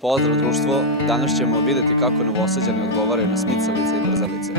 Pozdrav društvo, danas ćemo vidjeti kako Novosađani odgovaraju na smicalice i brzalice.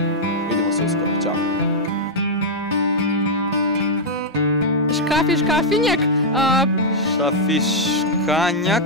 Vidimo se uskoro, ćao! Škafiškafinjak. Šafiškanjak.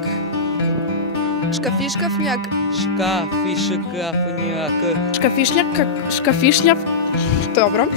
Škafiškafnjak. Škafiškafnjak. Škafišnjak. Škafišnjak. Dobro.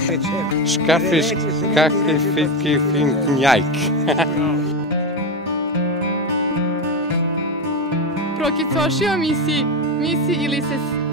Škafiškafinjak. Prokicošio misi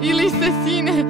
ili se sine.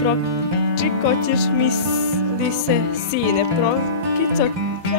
Pročikoćeš misli se sine.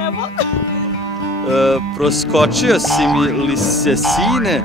Evo. Proskočio si mi li se sine?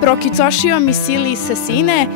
Prokicošio misili se sine.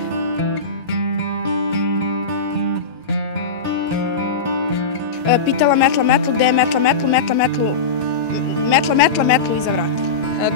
Pitala metla metlu, gde je metla metlu, metlu iza vrata.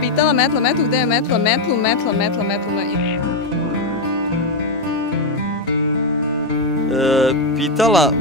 Pitala metla metlu, gde je metla metlu, metla na i... Pitala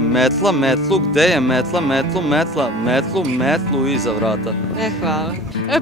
metla metlu, gde je metla metlu iza vrata. Hvala.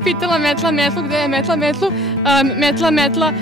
Pitala metla metlu, gde je metla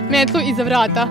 metlu iza vrata.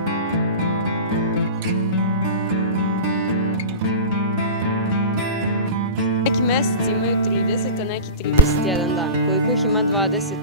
Neki meseci imaju 30, a neki 31 dan. Koliko ih ima 28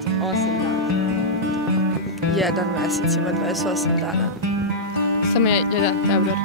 dana? Jedan mesec ima 28 dana. Samo je 1 februar.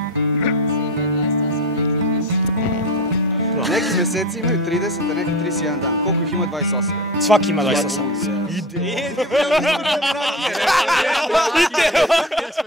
Neki meseci imaju 30, a neki 31 dan. Koliko ih ima 28? Svaki ima 28.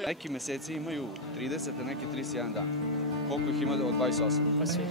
Neki meseci imaju 30, a neki 31 dan. Koliko ih ima od 28? Pa svi.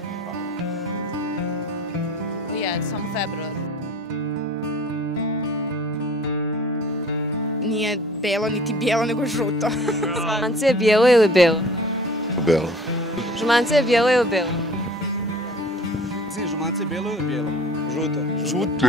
Nije, samo februar. Nije belo, niti bijelo, nego žuto. Žumance je bijelo ili belo? Belo. Žumance je bijelo ili belo? Žumance je belo ili bijelo? Žuto. Žuto. To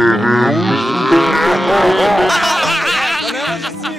ne može svi.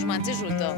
Žumance je žuto.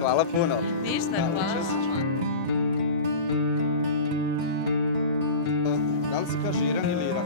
Hvala puno. Ništa, hvala. Da li se kaže Iran ili Irak?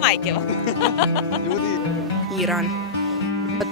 Majke vam. Ljudi... Iran.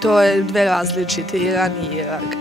To je dve različite, Iran i Irak.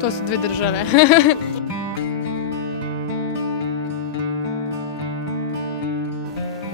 To su dve države.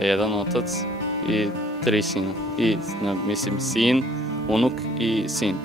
Jedan otac i 3 sina. I, mislim, sin, unuk i sin.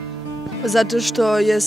Zato što je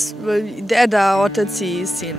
deda, otac i sin.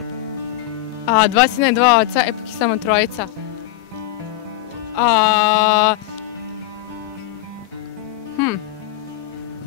2 sina i 2 oca, ipak je samo 3.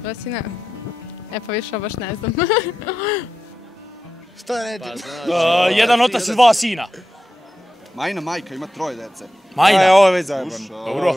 Dva sina... pa više baš ne znam. Šta je reći? Jedan otac i 2 sina. Majina majka ima 3 dece. Majna? Ovo je već zajebano. Dobro.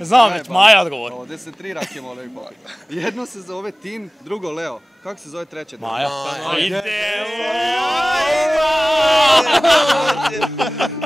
Znam već, Maja odgovor. Ovdje se 3 rake moraju polagati. Jedno se zove Tin, drugo Leo. Kako se zove treće? Maja. Vidite!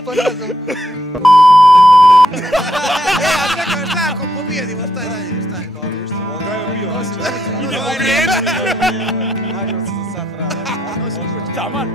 Pa ne znam. A čekaj, šta ako pobijedimo, šta je dalje, šta je? To ništa, Kaj je bio? idemo griječi! Nagrao se za sat vrata. Taman!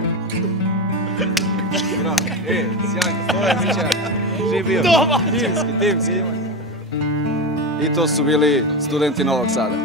Bravo, sjajno, stoje Mića. Živ bio. Timski. I to su bili studenti Novog Sada.